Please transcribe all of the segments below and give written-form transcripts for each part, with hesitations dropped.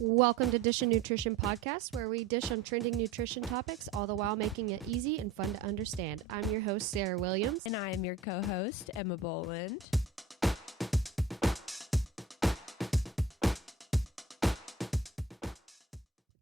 Welcome to Dish and Nutrition Podcast, where we dish on trending nutrition topics, all the while making it easy and fun to understand. I'm your host, Sarah Williams. And I am your co-host, Emma Boland.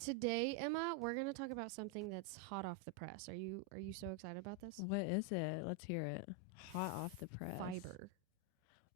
Today, Emma, we're going to talk about something that's hot off the press. Are you so excited about this? What is it? Let's hear it. Hot off the press. Fiber.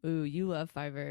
Ooh, you love fiber.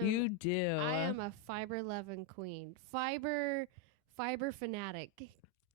You do. I am a fiber-loving queen. Fiber fanatic.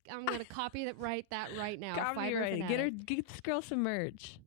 I'm going to write that right now. Fiber fanatic. Get this girl some merch.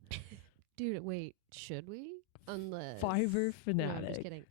Dude, wait. Should we? Unless. Fiber fanatic. No, I'm just kidding.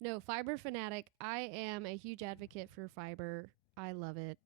No, fiber fanatic. I am a huge advocate for fiber. I love it.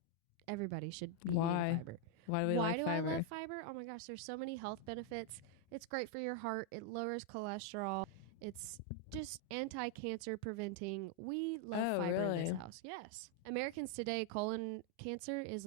Everybody should be eating fiber. Why do we like fiber? I love fiber? Oh my gosh, there's so many health benefits. It's great for your heart. It lowers cholesterol. It's just anti-cancer preventing. We love fiber in this house. Yes. Americans today, colon cancer is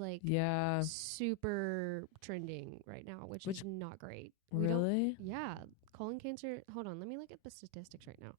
super trending right now, which is not great. Really? Yeah. Colon cancer. Hold on. Let me look at the statistics right now.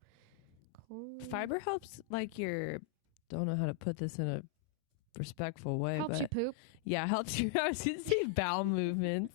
Fiber helps don't know how to put this in a respectful way. Helps you poop? Yeah, helps you. I was going to say bowel movements.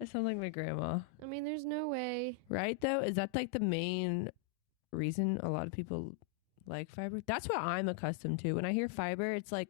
I sound like my grandma. I mean, there's no way. Right, though? Is that like the main reason a lot of people like fiber? That's what I'm accustomed to. When I hear fiber, it's like,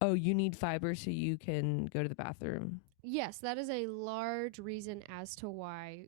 oh, you need fiber so you can go to the bathroom. Yes, that is a large reason as to why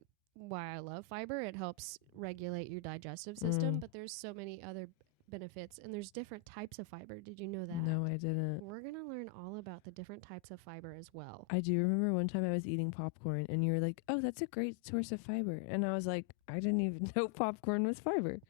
I love fiber. It helps regulate your digestive system, but there's so many other benefits, and there's different types of fiber. Did you know that? No, I didn't. We're going to learn all about the different types of fiber as well. I do remember one time I was eating popcorn and you were like, oh, that's a great source of fiber. And I was like, I didn't even know popcorn was fiber.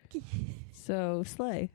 So slay.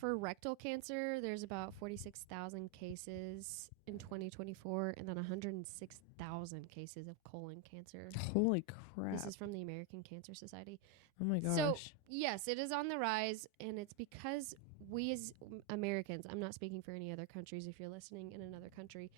For rectal cancer, there's about 46,000 cases in 2024 and then 106,000 cases of colon cancer. Holy crap. This is from the American Cancer Society. Oh my gosh. So, yes, it is on the rise, and it's because we as Americans, I'm not speaking for any other countries if you're listening in another country,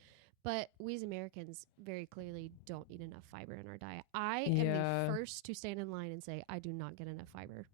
but we as Americans very clearly don't eat enough fiber in our diet. I am the first to stand in line and say I do not get enough fiber.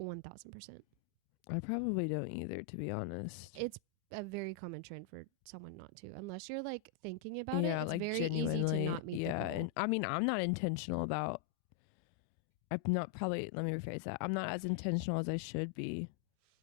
1,000%. I probably don't either, to be honest. It's a very common trend for someone not to, unless you're like thinking about it. It's like very easy to not meet. Yeah, and I mean, I'm not intentional about. Let me rephrase that. I'm not as intentional as I should be.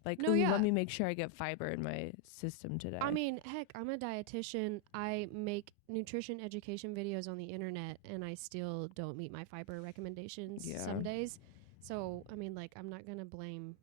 Like, let me make sure I get fiber in my system today. I mean, heck, I'm a dietitian. I make nutrition education videos on the internet, and I still don't meet my fiber recommendations some days. So, I mean, like, I'm not gonna blame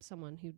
someone who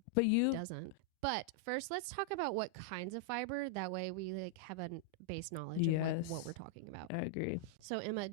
doesn't. But first, let's talk about what kinds of fiber. That way we have a base knowledge of what we're talking about. I agree. So Emma,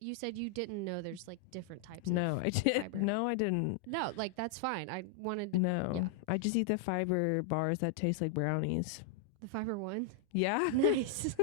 you said you didn't know there's like different types of I did. fiber. No, I didn't. No, like that's fine. I wanted to I just eat the fiber bars that taste like brownies. The fiber one? Yeah. Nice.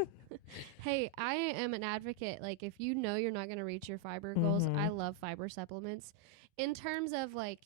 Hey, I am an advocate. Like, if you know you're not going to reach your fiber goals, I love fiber supplements. In terms of like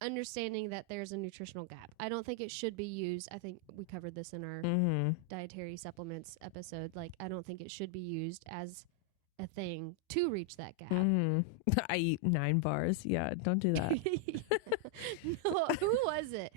understanding that there's a nutritional gap, I don't think it should be used. I think we covered this in our dietary supplements episode. Like, I don't think it should be used as a thing to reach that gap. I eat 9 bars. Yeah, don't do that. No, who was it?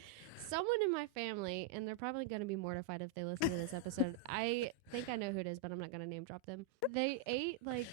Someone in my family, and they're probably going to be mortified if they listen to this episode. I think I know who it is, but I'm not going to name drop them. They ate like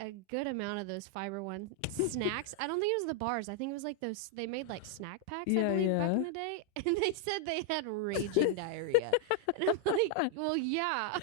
a good amount of those fiber one snacks. I don't think it was the bars. I think it was like those, they made like snack packs, I believe, back in the day. And they said they had raging diarrhea. And I'm like, well, yeah.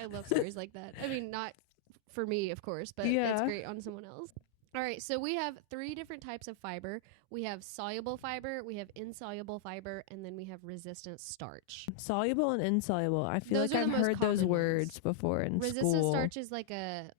I love stories like that. I mean, not for me, of course, but it's great on someone else. All right, so we have 3 different types of fiber. We have soluble fiber, we have insoluble fiber, and then we have resistant starch. Soluble and insoluble. I feel like I've heard those words before in school. Resistant starch is like a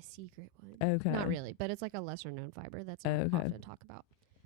secret one. Okay. Not really, but it's like a lesser known fiber that's not often talked about.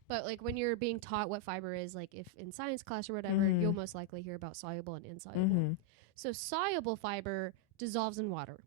But like when you're being taught what fiber is, like if in science class or whatever, you'll most likely hear about soluble and insoluble. So soluble fiber dissolves in water.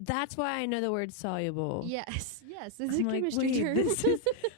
That's why I know the word soluble. Yes. It's a chemistry term.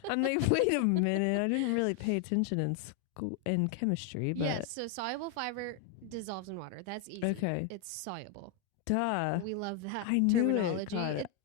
I'm like, wait a minute. I didn't really pay attention in school in chemistry. But yes, so soluble fiber dissolves in water. That's easy. Okay. It's soluble. Duh. We love that terminology.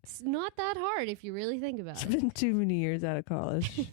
It's not that hard if you really think about it. It's been too many years out of college.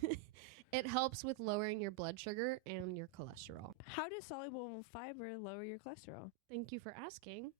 It helps with lowering your blood sugar and your cholesterol. How does soluble fiber lower your cholesterol? Thank you for asking.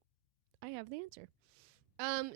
I have the answer.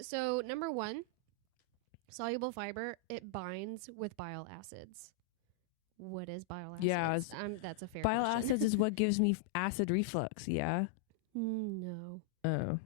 So number 1, soluble fiber, it binds with bile acids. What is bile acids? Yeah, that's a fair bile question. acids is what gives me acid reflux. Yeah. No. Oh.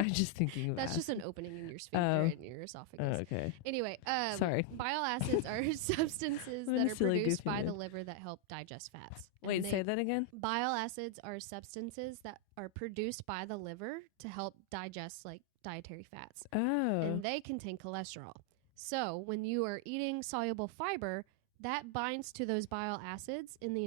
I'm just thinking of That's acid. just an opening in your sphincter and your esophagus. Oh, okay. Anyway, Sorry. bile acids are substances I'm that a are silly, produced goofy by the kid. liver that help digest fats. And Wait, say that again? Bile acids are substances that are produced by the liver to help digest like dietary fats. Oh. And they contain cholesterol. So when you are eating soluble fiber, that binds to those bile acids in the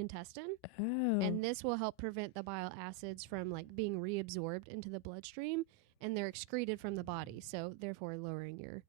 intestine. Oh. And this will help prevent the bile acids from like being reabsorbed into the bloodstream, and they're excreted from the body, so therefore lowering your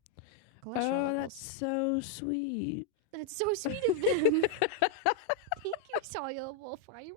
cholesterol levels. That's so sweet. That's so sweet of them. Thank you, soluble fiber.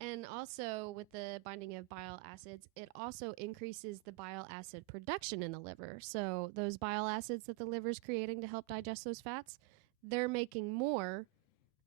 And also with the binding of bile acids, it also increases the bile acid production in the liver. So those bile acids that the liver's creating to help digest those fats, they're making more,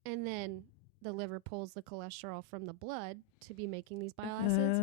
and then the liver pulls the cholesterol from the blood to be making these bile acids,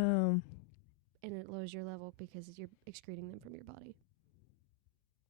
and it lowers your level because you're excreting them from your body.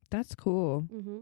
That's cool. Mm-hmm.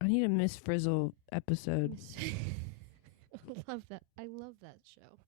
I need a Miss Frizzle episode. I love that show.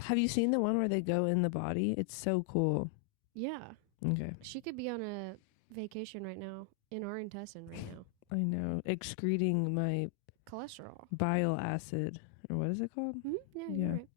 Have you seen the one where they go in the body? It's so cool. Yeah. Okay. She could be on a vacation right now in our intestine right now. I know. Excreting my Cholesterol. bile acid. Or what is it called? Mm-hmm. Yeah, you're right.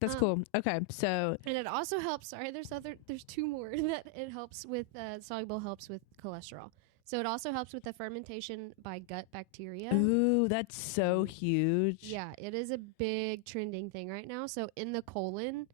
That's cool. Okay, so... And it also helps... Sorry, there's 2 more that it helps with... soluble helps with cholesterol. So it also helps with the fermentation by gut bacteria. Ooh, that's so huge. Yeah, it is a big trending thing right now. So in the colon,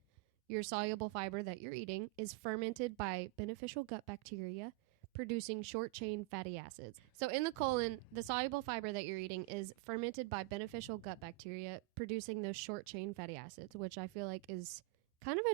your soluble fiber that you're eating is fermented by beneficial gut bacteria, producing short-chain fatty acids. So in the colon, the soluble fiber that you're eating is fermented by beneficial gut bacteria, producing those short-chain fatty acids, which I feel like is kind of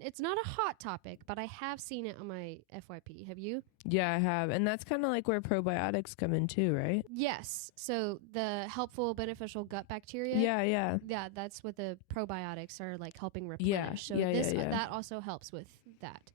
it's not a hot topic, but I have seen it on my FYP. Have you? Yeah, I have. And that's kind of like where probiotics come in too, right? Yes. So the helpful, beneficial gut bacteria. Yeah. Yeah, that's what the probiotics are like helping replenish. So that also helps with that.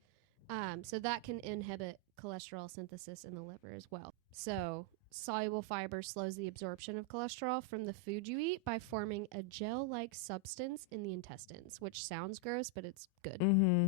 So that can inhibit cholesterol synthesis in the liver as well. So soluble fiber slows the absorption of cholesterol from the food you eat by forming a gel-like substance in the intestines, which sounds gross, but it's good. Mm-hmm.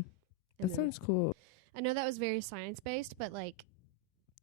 That sounds cool. I know that was very science-based, but like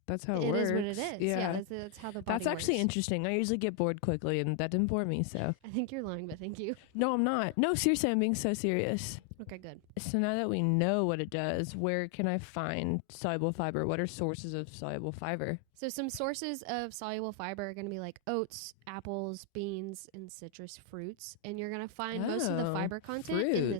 that's how it works. It is what it is. Yeah, that's how the body That's actually works. interesting. I usually get bored quickly, and that didn't bore me, so. I think you're lying, but thank you. No, I'm not. No, seriously, I'm being so serious. Okay, good. So now that we know what it does, where can I find soluble fiber? What are sources of soluble fiber? So some sources of soluble fiber are going to be like oats, apples, beans, and citrus fruits. And you're going to find most of the fiber content in the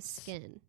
skin.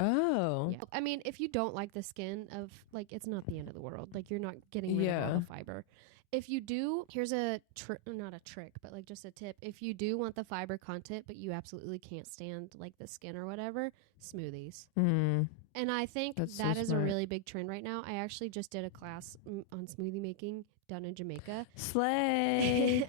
Oh. Yeah. I mean, if you don't like the skin of, like, it's not the end of the world. Like, you're not getting rid of all the fiber. If you do, here's a not a trick, but like just a tip. If you do want the fiber content, but you absolutely can't stand like the skin or whatever, smoothies. Mm. And I think That's that so is smart. a really big trend right now. I actually just did a class on smoothie making down in Jamaica. Slay.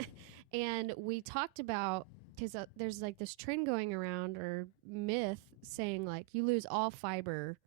And we talked about, because there's like this trend going around or myth saying like you lose all fiber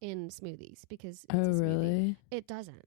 in smoothies because it's a smoothie. Really? It doesn't.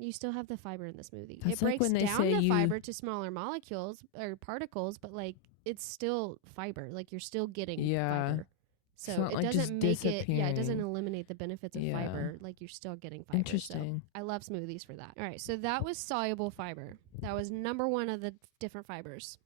You still have the fiber in the smoothie. That's it like breaks when they down say the fiber to smaller molecules or particles, but like it's still fiber. Like you're still getting fiber. So not it like doesn't just make it. Yeah, it doesn't disappearing. eliminate the benefits of fiber. Like you're still getting fiber. Interesting. So I love smoothies for that. All right, so that was soluble fiber. That was number 1 of the different fibers.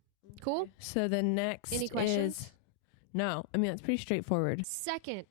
Cool. So the next Any questions? is no. I mean that's pretty straightforward. Second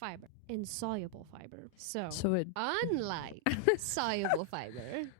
fiber, insoluble fiber. So it unlike soluble fiber,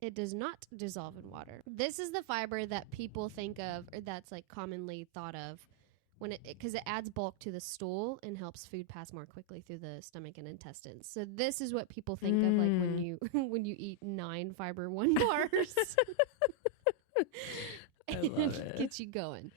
it does not dissolve in water. This is the fiber that people think of, or that's like commonly thought of when because it adds bulk to the stool and helps food pass more quickly through the stomach and intestines. So this is what people think of like when you when you eat 9 fiber 1 bars. I love it. Gets you going.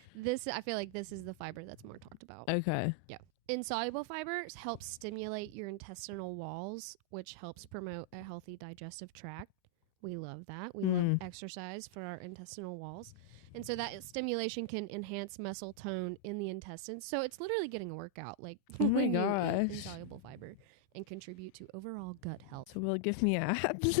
I feel like this is the fiber that's more talked about. Okay. Yeah. Insoluble fibers help stimulate your intestinal walls, which helps promote a healthy digestive tract. We love that. We love exercise for our intestinal walls. And so that stimulation can enhance muscle tone in the intestines. So it's literally getting a workout, like Oh my when you gosh. eat insoluble fiber, and contribute to overall gut health. So will it give me abs?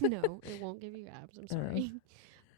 No, it won't give you abs. I'm sorry.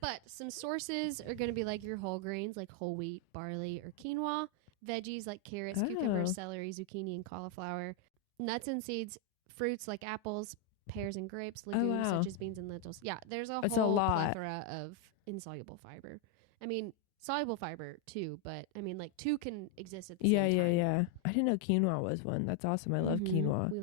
But some sources are going to be like your whole grains, like whole wheat, barley, or quinoa. Veggies like carrots, cucumbers, celery, zucchini, and cauliflower. Nuts and seeds, fruits like apples, pears, and grapes. Legumes such as beans and lentils. Yeah, there's a whole plethora of insoluble fiber. I mean, soluble fiber too, but I mean, like 2 can exist at the same time. Yeah. I didn't know quinoa was one. That's awesome. I love quinoa. We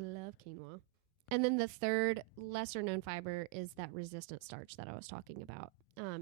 love quinoa. And then the third lesser known fiber is that resistant starch that I was talking about.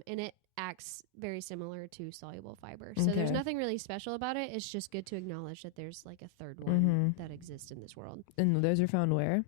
And it acts very similar to soluble fiber. So there's nothing really special about it. It's just good to acknowledge that there's like a third one that exists in this world. And those are found where?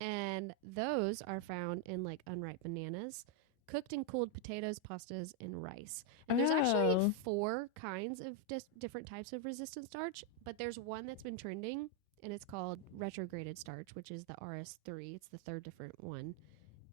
And those are found in like unripe bananas, cooked and cooled potatoes, pastas, and rice. And there's actually 4 kinds of different types of resistant starch, but there's one that's been trending, and it's called retrograded starch, which is the RS3. It's the third different one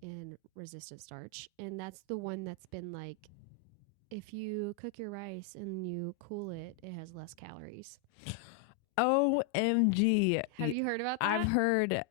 in resistant starch. And that's the one that's been like, if you cook your rice and you cool it, it has less calories. OMG. Have you heard about that? I've heard,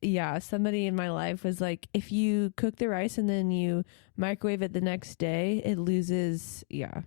yeah, somebody in my life was like, if you cook the rice and then you microwave it the next day, it loses, Yeah.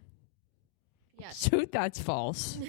So that's false.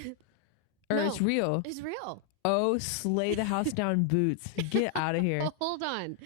Or No, it's real. It's real. Oh, slay the house down boots. Get out of here. Oh, hold on.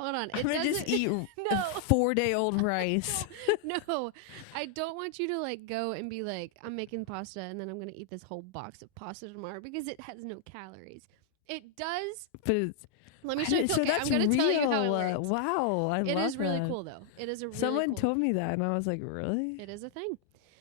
I'm going to just eat 4-day-old rice. No, I don't want you to like go and be like, I'm making pasta and then I'm going to eat this whole box of pasta tomorrow because it has no calories. It does. But it's, let me show you. So okay, I'm going to tell you how it works. Wow. I love that. It is really cool though. It is a really Someone cool. told me that and I was like, really? It is a thing.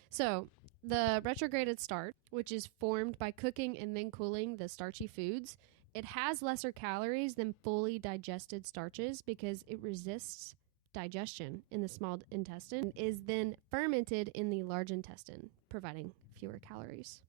So the retrograded starch, which is formed by cooking and then cooling the starchy foods, it has lesser calories than fully digested starches because it resists digestion in the small intestine, is then fermented in the large intestine, providing fewer calories.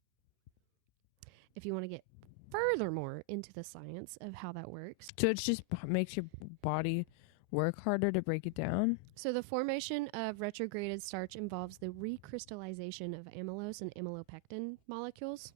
If you want to get furthermore into the science of how that works. So it just makes your body work harder to break it down? So the formation of retrograded starch involves the recrystallization of amylose and amylopectin molecules,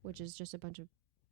which is just a bunch of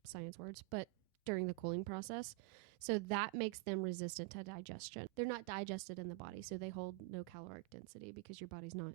science words, but during the cooling process. So that makes them resistant to digestion. They're not digested in the body, so they hold no caloric density because your body's not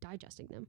digesting them.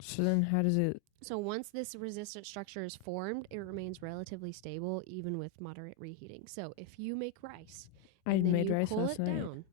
So then how does it... So once this resistant structure is formed, it remains relatively stable even with moderate reheating. So if you make rice... I made rice cool last it night. down,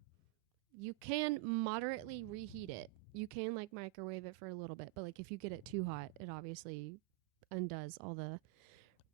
you can moderately reheat it. You can like microwave it for a little bit, but like if you get it too hot, it obviously undoes all the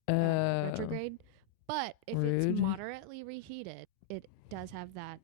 retrograde. But if it's moderately reheated, it does have that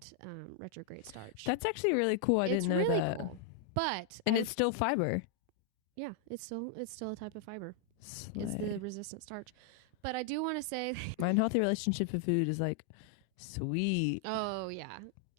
retrograde starch. That's actually really cool. I didn't know really that. Cool. But it's still fiber. Yeah, it's still a type of fiber. Slay. It's the resistant starch. But I do want to say my unhealthy relationship with food is like sweet. Oh yeah,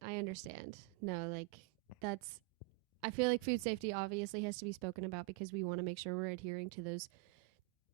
I understand. No, like that's. I feel like food safety obviously has to be spoken about because we want to make sure we're adhering to those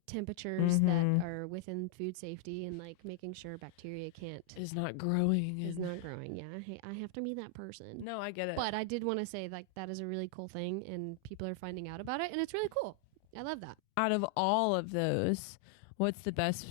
temperatures that are within food safety and like making sure bacteria is not growing. Yeah, I have to be that person. No, I get it. But I did want to say like that is a really cool thing and people are finding out about it and it's really cool. I love that. Out of all of those, what's the best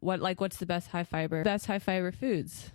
what's the best high fiber foods?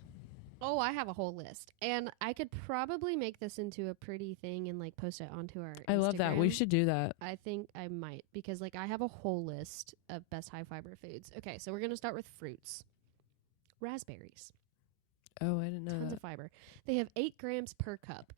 Oh, I have a whole list. And I could probably make this into a pretty thing and like post it onto our Instagram. I love that. We should do that. I think I might because like I have a whole list of best high fiber foods. Okay, so we're going to start with fruits. Raspberries. Oh, I didn't know Tons that. of fiber. They have 8 grams per cup.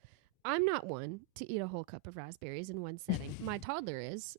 I'm not one to eat a whole cup of raspberries in one setting. My toddler is.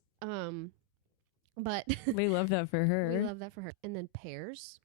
But we love that for her. We love that for her. And then pears.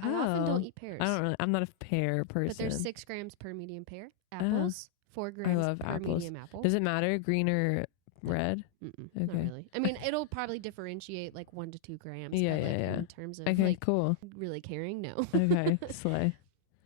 I often don't eat pears. I'm not a pear person. But there's 6 grams per medium pear. Apples, 4 grams per medium apple. Does it matter, green or red? Not really. I mean, it'll probably differentiate like 1 to 2 grams. Yeah. In terms of cool. Really caring, no. Okay, slay.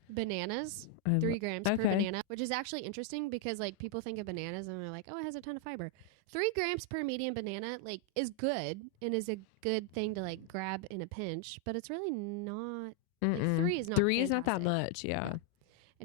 Bananas, 3 grams per banana, which is actually interesting because like people think of bananas and they're like, oh, it has a ton of fiber. 3 grams per medium banana like is good and is a good thing to like grab in a pinch, but it's really not. Like, 3 is not. 3 is not that much. Yeah.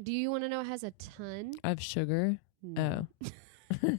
Do you want to know it has a ton of sugar? No. Oh.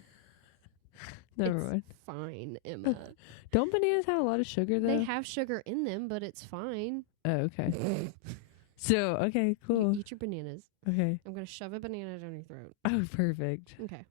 Never It's mind. fine, Emma. Don't bananas have a lot of sugar though? They have sugar in them, but it's fine. Oh, okay. So, okay, cool. You eat your bananas. Okay. I'm going to shove a banana down your throat. Oh, perfect. Okay.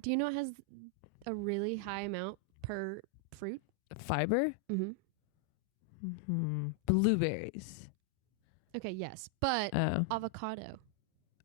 Do you know it has a really high amount per fruit? Fiber? Mm-hmm. Blueberries. Okay, yes. But avocado.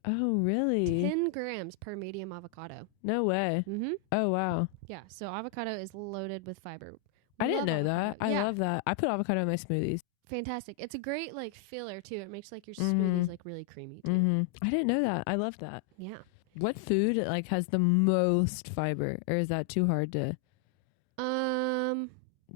Oh, really? 10 grams per medium avocado. No way. Mm-hmm. Oh, wow. Yeah, so avocado is loaded with fiber. I didn't know avocado. that. I love that. I put avocado in my smoothies. Fantastic. It's a great, like, filler, too. It makes, like, your smoothies, like, really creamy, too. I didn't know that. I love that. Yeah. What food, like, has the most fiber? Or is that too hard to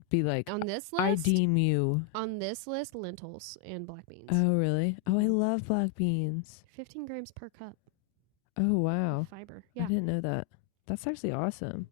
be like, on this list? I deem you? On this list, lentils and black beans. Oh, really? Oh, I love black beans. 15 grams per cup. Oh, wow. Of fiber. Yeah. I didn't know that. That's actually awesome.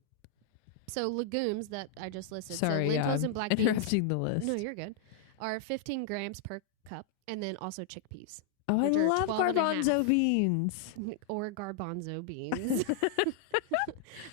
So legumes that I just listed. Sorry, so lentils and black beans. Interrupting the list. No, you're good. Are 15 grams per cup. And then also chickpeas. Oh, I which are love 12 and a half. garbanzo beans. Or garbanzo beans.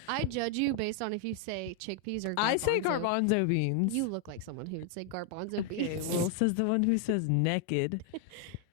I judge you based on if you say chickpeas or garbanzo. I say garbanzo beans. You look like someone who would say garbanzo Okay, beans. well, says the one who says naked.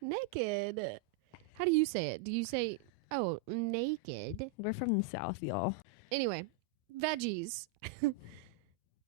Naked. How do you say it? Do you say, oh, naked? We're from the South, y'all. Anyway, veggies.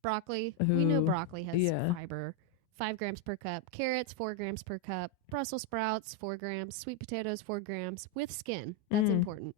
Broccoli. We know Ooh, broccoli has yeah. fiber. 5 grams per cup. Carrots, 4 grams per cup. Brussels sprouts, 4 grams. Sweet potatoes, 4 grams. With skin. That's important.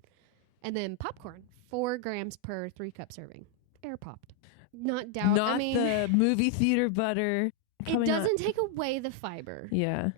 And then popcorn, 4 grams per 3 cup serving. Air popped. Not the movie theater butter. It doesn't take away the fiber. Yeah.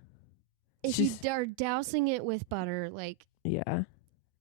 If you are dousing it with butter, like... Yeah.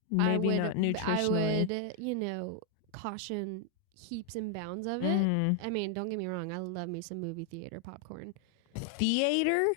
Maybe not nutritionally. I would, caution heaps and bounds of it. I mean, don't get me wrong. I love me some movie theater popcorn. Theater?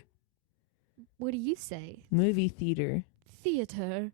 What do you say? Movie theater. Theater.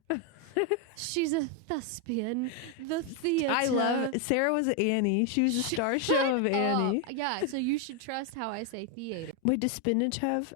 She's a thespian. The theater. I love it. Sarah was Annie. She was a star show of Annie. Yeah, so you should trust how I say theater. Wait, does spinach have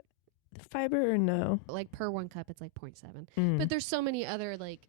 fiber or no? Like per 1 cup, it's like 0.7. But there's so many other like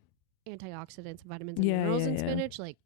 antioxidants, vitamins, and minerals in spinach. Like,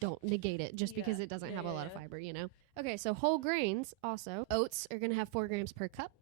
don't negate it just because it doesn't have a lot of fiber, you know? Okay, so whole grains also. Oats are going to have 4 grams per cup.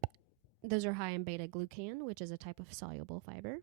Those are high in beta glucan, which is a type of soluble fiber.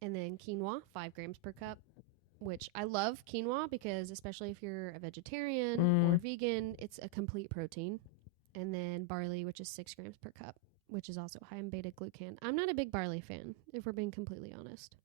And then quinoa, 5 grams per cup, which I love quinoa because especially if you're a vegetarian or vegan, it's a complete protein. And then barley, which is 6 grams per cup, which is also high in beta glucan. I'm not a big barley fan, if we're being completely honest.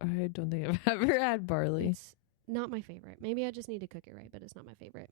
I don't think I've ever had barley. It's not my favorite. Maybe I just need to cook it right, but it's not my favorite.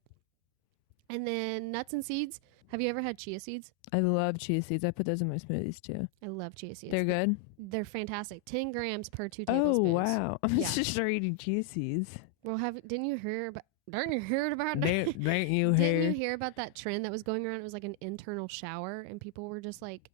And then nuts and seeds. Have you ever had chia seeds? I love chia seeds. I put those in my smoothies too. I love chia seeds. They're good? They're fantastic. 10 grams per 2 tablespoons. Oh, wow. I'm just start eating chia seeds. Well, didn't you hear about Didn't you hear about that trend that was going around? It was like an internal shower, and people were just like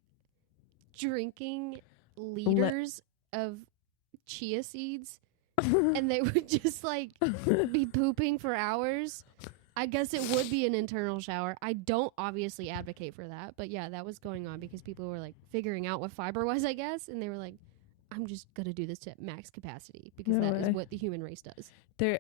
drinking liters of chia seeds, and they would just like be pooping for hours. I guess it would be an internal shower. I don't obviously advocate for that, but yeah, that was going on because people were like figuring out what fiber was, I guess, and they were like, I'm just going to do this to max capacity because is what the human race does.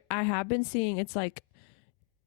I have been seeing it's like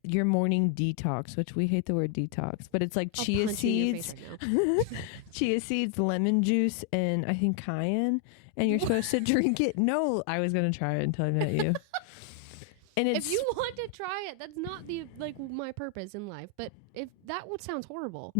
your morning detox, which we hate the word detox, but it's like chia seeds, chia seeds, lemon juice, and I think cayenne, and you're supposed to drink it. No, I was going to try it until I met you. And if you want to try it, that's not my purpose in life. But if that sounds horrible,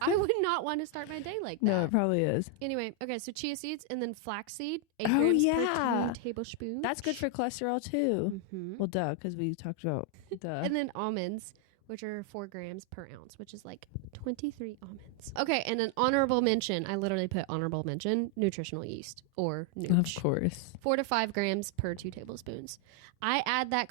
I would not want to start my day like that. No, it probably is. Anyway, okay, so chia seeds and then flaxseed, 8 grams per 2 tablespoons. That's good for cholesterol too. Well, duh, because we talked about duh. And then almonds, which are 4 grams per ounce, which is like 23 almonds. Okay, and an honorable mention. I literally put honorable mention, nutritional yeast or nooch. Of course. 4 to 5 grams per 2 tablespoons. I add that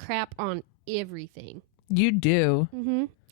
crap on everything. You do.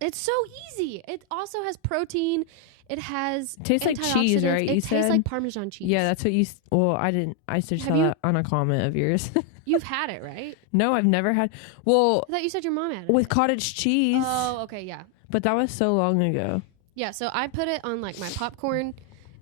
It's so easy. It also has protein. It has tastes like cheese, right? It tastes like Parmesan cheese. Yeah, that's what you... Well, I didn't... I just saw that on a comment of yours. You've had it, right? No, I've never had... Well... I thought you said your mom had it. With cottage cheese. Oh, okay, yeah. But that was so long ago. Yeah, so I put it on like my popcorn.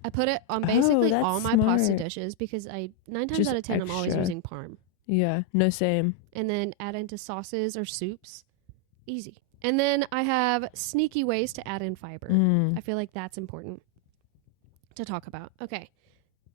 I put it on basically all my pasta dishes because 9 times just out of 10 I'm always using parm. Yeah, no, same. And then add into sauces or soups. Easy. And then I have sneaky ways to add in fiber. I feel like that's important to talk about. Okay.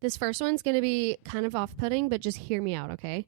This first one's going to be kind of off-putting, but just hear me out, okay?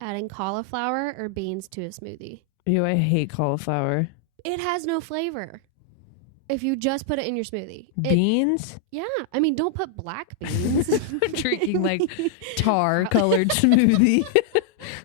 Adding cauliflower or beans to a smoothie. Ew, I hate cauliflower. It has no flavor if you just put it in your smoothie. Beans? Yeah. I mean, don't put black beans. I'm drinking like tar-colored smoothie.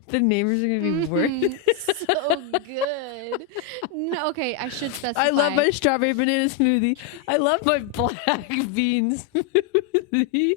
The neighbors are going to be worried. So good. No, okay, I should specify. I love my strawberry banana smoothie. I love my black bean smoothie.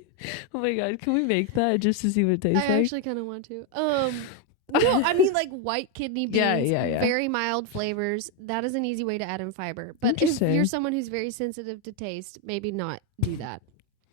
Oh my God. Can we make that just to see what it tastes like? I actually kind of want to. No, I mean like white kidney beans, yeah. very mild flavors. That is an easy way to add in fiber. But if you're someone who's very sensitive to taste, maybe not do that.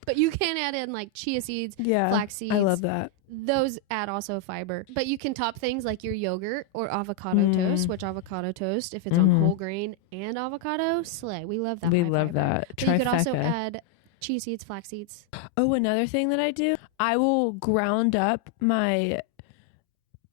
But you can add in like chia seeds, flax seeds. I love that. Those add also fiber. But you can top things like your yogurt or avocado toast, which avocado toast, if it's on whole grain and avocado, slay. We love that. We love that. But you could also add chia seeds, flax seeds. Oh, another thing that I do, I will ground up my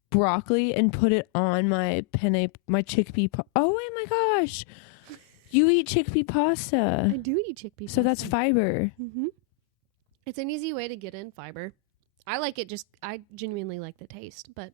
broccoli and put it on my chickpea. Oh wait, my gosh, you eat chickpea pasta. I do eat chickpea. So that's fiber. It's an easy way to get in fiber. I like it. I genuinely like the taste. But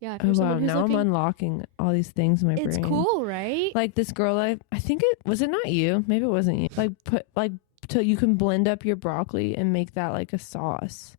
yeah. Oh wow, now I'm unlocking all these things in my brain. It's cool, right? Like this girl, I think it was not you. Maybe it wasn't you. So you can blend up your broccoli and make that like a sauce.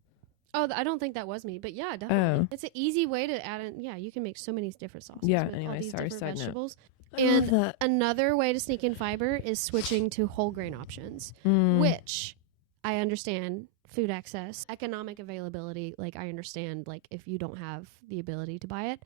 Oh, I don't think that was me, but yeah, definitely. It's an easy way to add in. Yeah, you can make so many different sauces. Yeah, with anyway, all these sorry, different side vegetables. note. And another way to sneak in fiber is switching to whole grain options, which I understand food access, economic availability. Like I understand, like if you don't have the ability to buy it.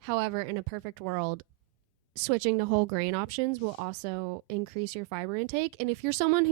However, in a perfect world, switching to whole grain options will also increase your fiber intake. And if you're someone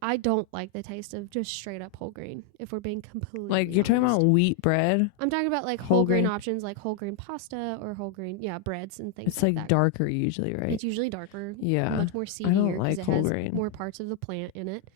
I don't like the taste of just straight up whole grain, if we're being completely like you're talking about wheat bread. I'm talking about like whole grain options, like whole grain pasta or whole grain, breads and things. It's like darker usually, right? It's usually darker. Yeah. Much more seedier. I don't like it whole has grain. More parts of the plant in it.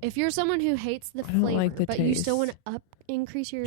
If you're someone who hates the I don't flavor, like the but taste. you still want to increase your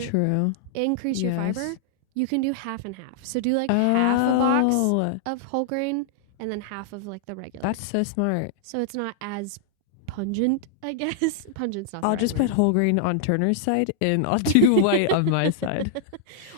fiber, you can do half and half. So do like half a box of whole grain and then half of like the regular. That's so smart. So it's not as pungent, I guess. Pungent's not. I'll just put whole grain on Turner's side and I'll do white on my side.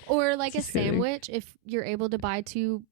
Or like just a sandwich, if you're able to buy two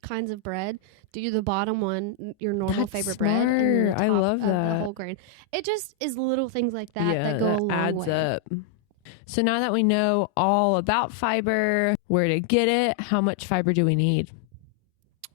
kinds of bread, do the bottom one your normal favorite bread, and then the top I love of that. the whole grain. It just is little things like that that go a long adds way. up. So now that we know all about fiber, where to get it, how much fiber do we need?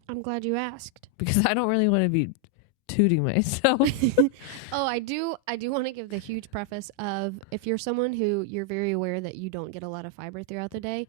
I'm glad you asked. Because I don't really want to be tooting myself. Oh, I do want to give the huge preface of, if you're someone who you're very aware that you don't get a lot of fiber throughout the day,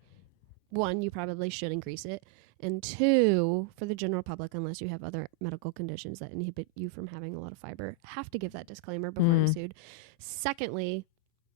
one, you probably should increase it. And two, for the general public, unless you have other medical conditions that inhibit you from having a lot of fiber, have to give that disclaimer before I'm sued. Secondly,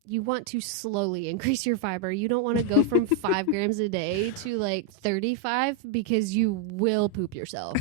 you want to slowly increase your fiber. You don't want to go from 5 grams a day to like 35 because you will poop yourself.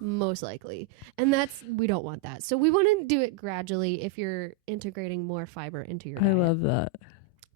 Most likely. And we don't want that. So we want to do it gradually if you're integrating more fiber into your diet. I love that.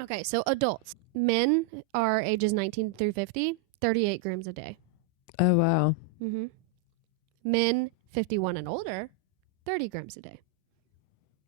Okay, so adults. Men are ages 19 through 50, 38 grams a day. Oh, wow. Mm-hmm. Men 51 and older, 30 grams a day.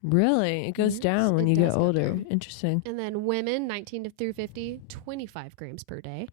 Really? It goes down when you get older. Interesting. And then women 19 through 50, 25 grams per day.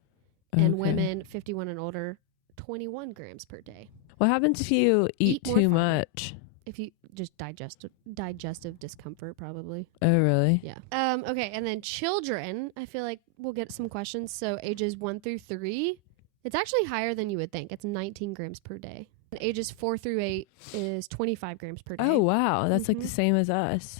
And women 51 and older, 21 grams per day. What happens if you eat too much? If you just digestive discomfort, probably. Oh, really? Yeah. Okay, and then children, I feel like we'll get some questions. So ages 1 through 3, it's actually higher than you would think. It's 19 grams per day. And ages 4 through 8 is 25 grams per day. Oh, wow. That's like the same as us.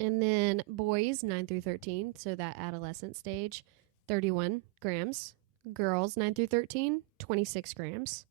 And then boys 9 through 13, so that adolescent stage, 31 grams. Girls 9 through 13, 26 grams.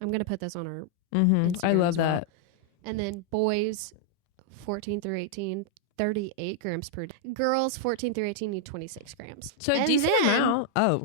I'm going to put this on our Instagram I love as well. that. And then boys 14 through 18, 38 grams per day. Girls 14 through 18 need 26 grams. So a decent amount. Oh,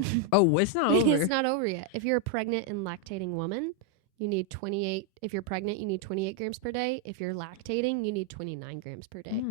it's not over. It's not over yet. If you're a pregnant and lactating woman, you need 28. If you're pregnant, you need 28 grams per day. If you're lactating, you need 29 grams per day.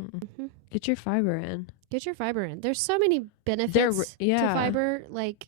Get your fiber in. Get your fiber in. There's so many benefits to fiber. Like,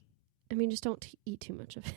I mean, just don't eat too much of it.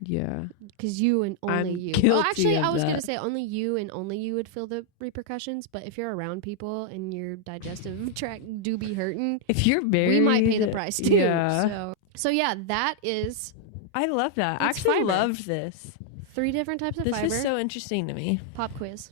Yeah. Because you and only I'm you. guilty Well, actually, of I was that. going to say only you and only you would feel the repercussions. But if you're around people and your digestive tract do be hurting, If you're married, we might pay the price too. Yeah. So yeah, that is I love that. I That's actually fiber. loved this. 3 different types of This fiber. was so interesting to me. Pop quiz.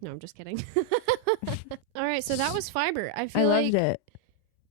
No, I'm just kidding. All right, so that was fiber. I feel I like loved it.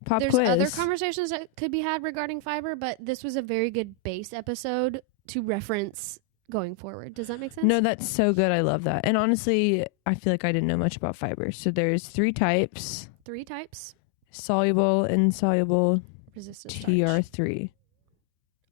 Pop there's quiz. other conversations that could be had regarding fiber, but this was a very good base episode to reference going forward. Does that make sense? No, that's so good. I love that. And honestly, I feel like I didn't know much about fiber. So there's 3 types. 3 types. Soluble, insoluble, Resistant starch. TR3.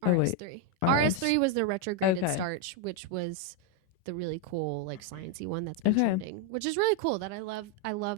Oh, wait. RS3. RS. RS3 was the retrograded Okay. starch, which was the really cool, like, sciencey one that's been Okay. trending, which is really cool. That I love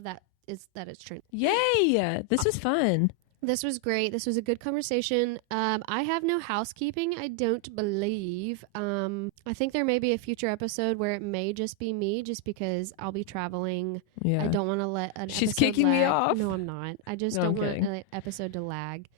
that it's trending. Yay! This was fun. This was great. This was a good conversation. I have no housekeeping, I don't believe. I think there may be a future episode where it may just be me, just because I'll be traveling. Yeah. I don't want to let an She's episode kicking me lag. off. No, I'm not. I just No, don't I'm want kidding. an episode to lag.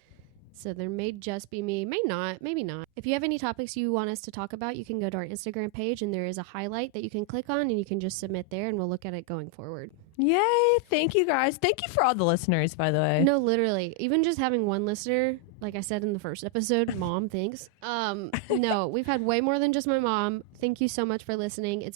So there may just be me. May not. Maybe not. If you have any topics you want us to talk about, you can go to our Instagram page, and there is a highlight that you can click on, and you can just submit there, and we'll look at it going forward. Yay! Thank you guys. Thank you for all the listeners, by the way. No, literally. Even just having one listener, like I said in the first episode, mom, thanks. No, we've had way more than just my mom. Thank you so much for listening.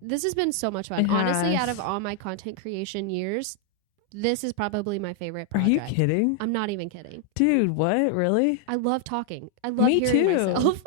This has been so much fun. It Honestly, has. out of all my content creation years, this is probably my favorite Are project. you kidding? I'm not even kidding. Dude, what? Really? I love talking. I love Me hearing too. myself.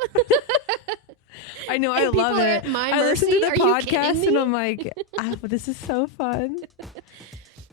I know. And I people love are it. at my I listen to mercy? the Are you kidding podcast me? and I'm like, this is so fun.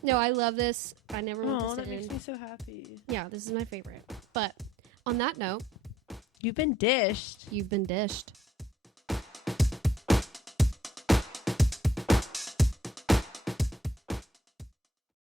No, I love this. I never want Oh, this that to makes end. me so happy. Yeah, this is my favorite. But on that note, You've been dished. you've been dished.